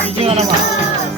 Sising ano ma?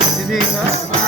Sising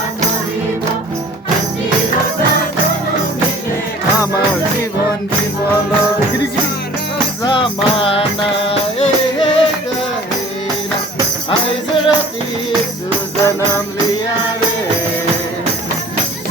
আমার জীবন জীবন জামানা कहना आइजरती सुजनम लिया रे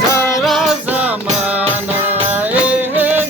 सारा जमाना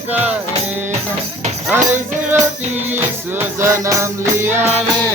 कहना आइजरती सुजनम लिया रे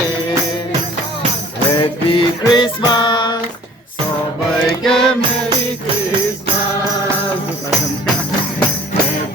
हैप्पी क्रिसमस सबैके मेरी क्रिसमस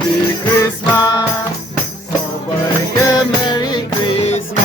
Happy Christmas, सबैके Merry Christmas.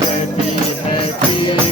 Happy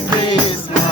Christmas,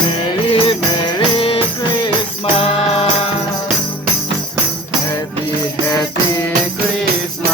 Merry Christmas. Happy Christmas,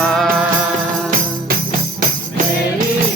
Merry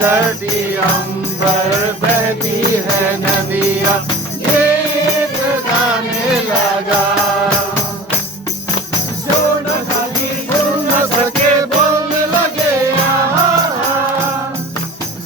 धरती अंबर बहती है नदियाँ गीत गाने लगा जो न कभी सुन न सके बोलने लगे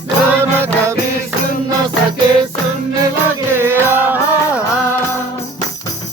जो न कभी सुन न सके सुनने लगे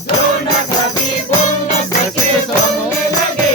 जो न कभी बोल न सके सुनने लगे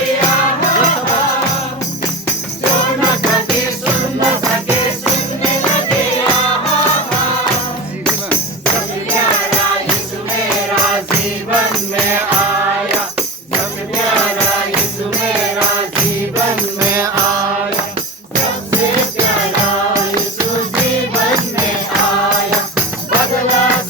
जो न कभी सुन न सके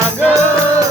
Nango,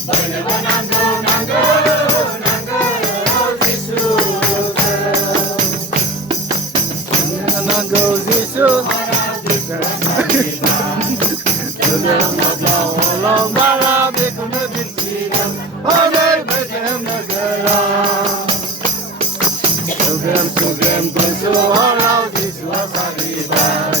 Saribay.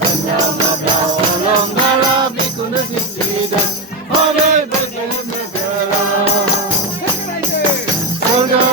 Danau Mablau Olong Bara Bikuna Sisidan. Hore Bethlehem Negara. Surga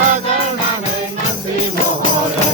Nagar Nanai Nasi Mohore.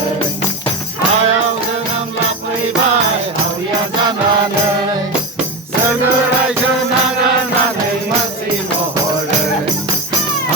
Ayau Zanam Lapai Bai Hauria Zanane. Surga Nagar Nanai Nasi Mohore.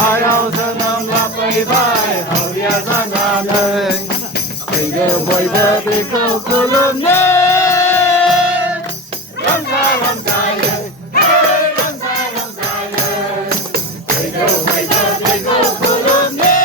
Ayau Zanam Lapai Bai Hauria Zanane. Tiga boy berbeka kulumne. Ramza Ramza ye, hey Ramza Ramza ye. Tiga boy berbeka kulumne.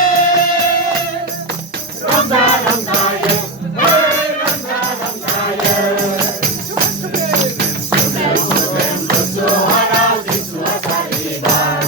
Ramza Ramza ye, hey Ramza Ramza ye. Sudem bersuara di Saribay.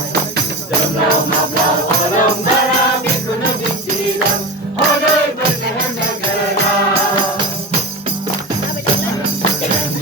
Danau Mablau Olong Bara Bikuna Sisidan. Hore Bethlehem Negara.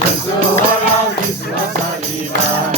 Bersuara di Saribay.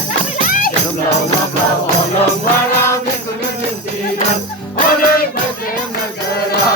Danau Mablau Olong Bara Bikuna Sisidan. Hore Bethlehem Negara.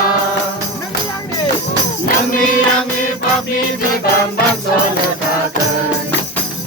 Yangi papi di bambang solekakan.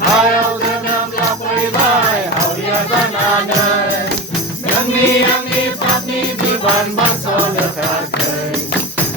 Ayau Zanam Lapai Bai Hauria Zanane. Yangi papi di bambang solekakan.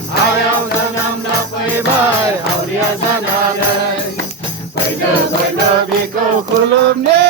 Ayau Zanam Lapai Bai Hauria Zanane. Baila biko kulumne.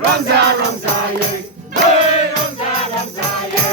Ramza Ramza ye, hey Ramza Ramza ye.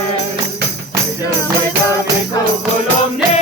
Baila biko kulumne.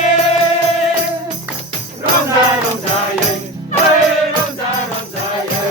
Ramza Ramza ye, hey Ramza Ramza ye.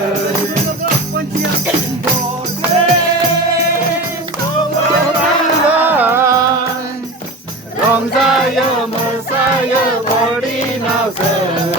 Ramza ye Messiah body now say.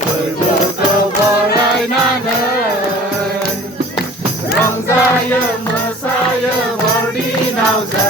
Berbuka borai nane. Ramza ye Messiah body now say.